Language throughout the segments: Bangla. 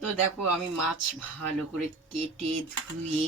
তো দেখো আমি মাছ ভালো করে কেটে ধুয়ে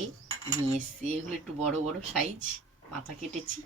নিয়ে এসেছি। এগুলো একটু বড় বড় সাইজ মাথা কেটেছি,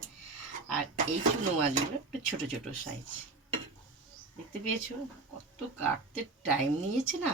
আর এই চুনো মাছগুলো একটু ছোট ছোট সাইজ। দেখতে পেয়েছো কত কাটতে টাইম নিয়েছে না?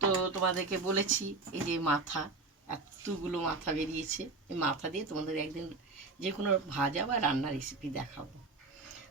তো তোমাদেরকে বলেছি এই যে মাথা, এতগুলো মাথা বেরিয়েছে, এই মাথা দিয়ে তোমাদের একদিন যে কোনো ভাজা বা রান্না রেসিপি দেখাবো।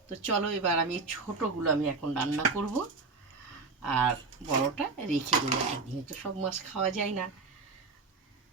তো চলো এবার আমি ছোটোগুলো আমি এখন রান্না করব, আর বড়টা রেখে দেবো, একদিনে তো সব মাছ খাওয়া যায় না।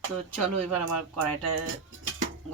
তো চলো এবার আমার কড়াইটা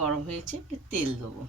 গরম হয়েছে, একটু তেল দেবো।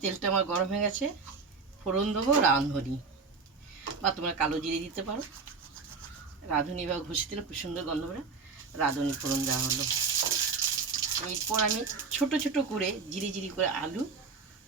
তেলটা আমার গরম হয়ে গেছে, ফোড়ন দেবো রাঁধুনি, বা তোমরা কালো জিরে দিতে পারো। রাঁধুনি বা ঘষে দিলে খুব সুন্দর গন্ধ করে রাঁধুনি ফোড়ন দেওয়া হলো। এরপর আমি ছোট ছোট করে জিরি জিরি করে আলু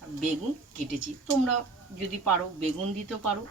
আর বেগুন কেটেছি। তোমরা যদি পারো বেগুন দিতে পারো,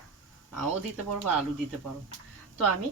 নাও দিতে পারো, বা আলু দিতে পারো। তো আমি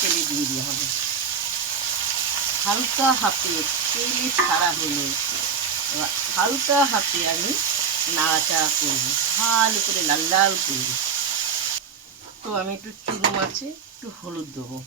তেলে দিয়ে দেওয়া হবে হালকা হাতে, তেলে ছাড়া হলে এবার হালকা হাতে আমি নাড়াচাড়া করবো, ভালো করে লাল লাল করবো। তো আমি একটু চুনো মাছে একটু হলুদ দেবো।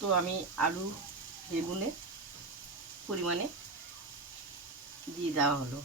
তো আমি আলু বেগুনে পরিমাণে দিয়ে দেওয়া হলো।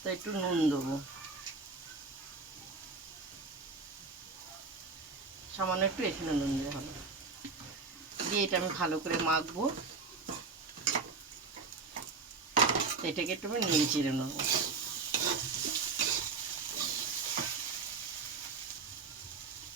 তো একটু নুন দেবো, সামান্য একটু এখানে নুন দেওয়া হলো। দিয়ে এটা আমি ভালো করে মাখবো। এটাকে একটু আমি নেড়ে চেড়ে নেবো।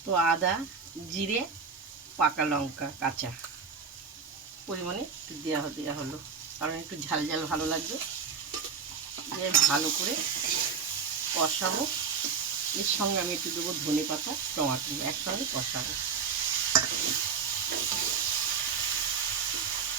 তো আদা জিরে পাকা লঙ্কা কাঁচা পরিমাণে একটু দেওয়া হলো, কারণ একটু ঝাল ঝাল ভালো লাগবে। দিয়ে ভালো করে কষাবো। এর সঙ্গে আমি একটু দেবো ধনে পাতা টমাটো, একসঙ্গে কষাবো।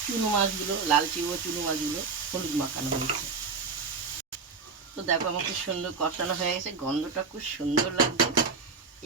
চুনো মাছগুলো, লাল চুনো মাছগুলো হলুদ মাখানো হয়েছে। তো দেখো আমার খুব সুন্দর কষানো হয়ে গেছে, গন্ধটা খুব সুন্দর লাগবে।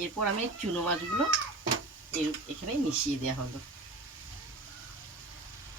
এরপর আমি চুনো মাছগুলো এখানে মিশিয়ে দেওয়া হলো।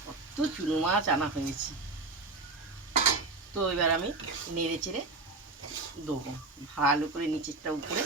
কত চুনো মাছ আনা হয়েছে। তো এবার আমি নেড়ে চেড়ে দেবো, ভালো করে নিচেরটা উপরে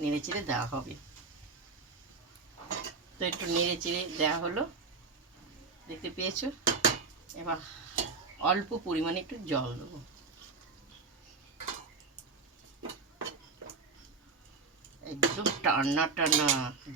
নেড়ে চেড়ে দেওয়া হবে। তো একটু নেড়ে চেড়ে দেওয়া হলো, দেখতে পেয়েছো। এবার অল্প পরিমাণে একটু জল দেবো। একদম টানা টানা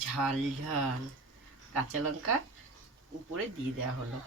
ঝাল ঝাল কাঁচা লঙ্কা উপরে দিয়ে দেওয়া হলো।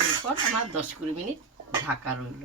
এরপর আমার 10-20 মিনিট ঢাকা রইল।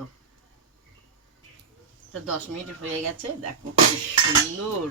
তো 10 মিনিট হয়ে গেছে, দেখো খুব সুন্দর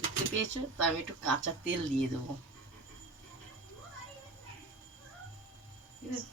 দেখতে পেয়েছো। তো আমি একটু কাঁচা তেল দিয়ে দেবো।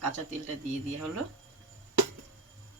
কাঁচা তেলটা দিয়ে দেওয়া হলো,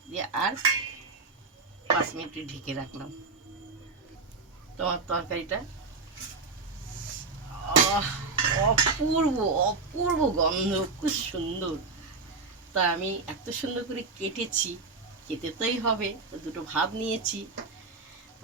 দিয়ে আর 5 মিনিট ঢেকে রাখলাম। তোমার তরকারিটা অপূর্ব অপূর্ব গন্ধ, খুব সুন্দর। তা আমি এত সুন্দর করে কেটেছি, খেতে তোই হবে। তো দুটো ভাত নিয়েছি,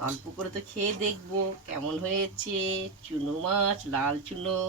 অল্প করে তো খেয়ে দেখবো কেমন হয়েছে। চুনো মাছ, লাল চুনো,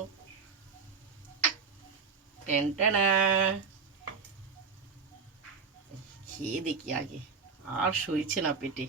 টেনটানা। খেয়ে দেখি আগে, আর সইছে না পেটে।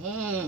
হুম,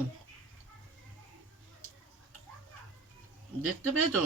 দেখতে পেয়েছো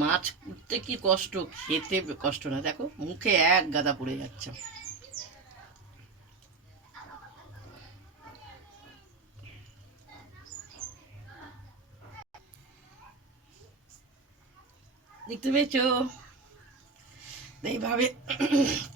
মাছ উঠতে কি কষ্ট, খেতে কষ্ট না। দেখো মুখে এক গাদা পড়ে যাচ্ছে। দেখতে পেয়েছো? এইভাবে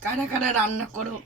কারা কারা রান্না করো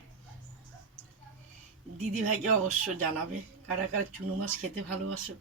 দিদি ভাইকে অবশ্য জানাবে। কারা কারা চুনো মাছ খেতে ভালোবাসো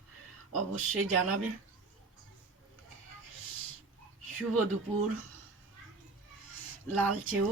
অবশ্যই জানাবে। শুভ দুপুর। লালচেও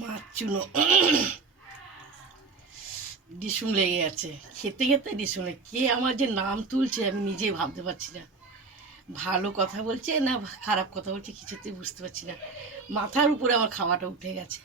মাছ চুনো ডিসুম লেগে গেছে, খেতে খেতে ডিসুম কে আমার যে নাম তুলছে আমি নিজেই ভাবতে পারছি না। ভালো কথা বলছে না খারাপ কথা বলছে কিছুতেই বুঝতে পারছি না। মাথার উপরে আমার খাওয়াটা উঠে গেছে।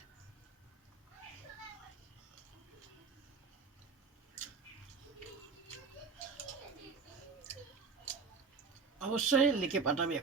অবশ্যই লিখে পাঠাবে।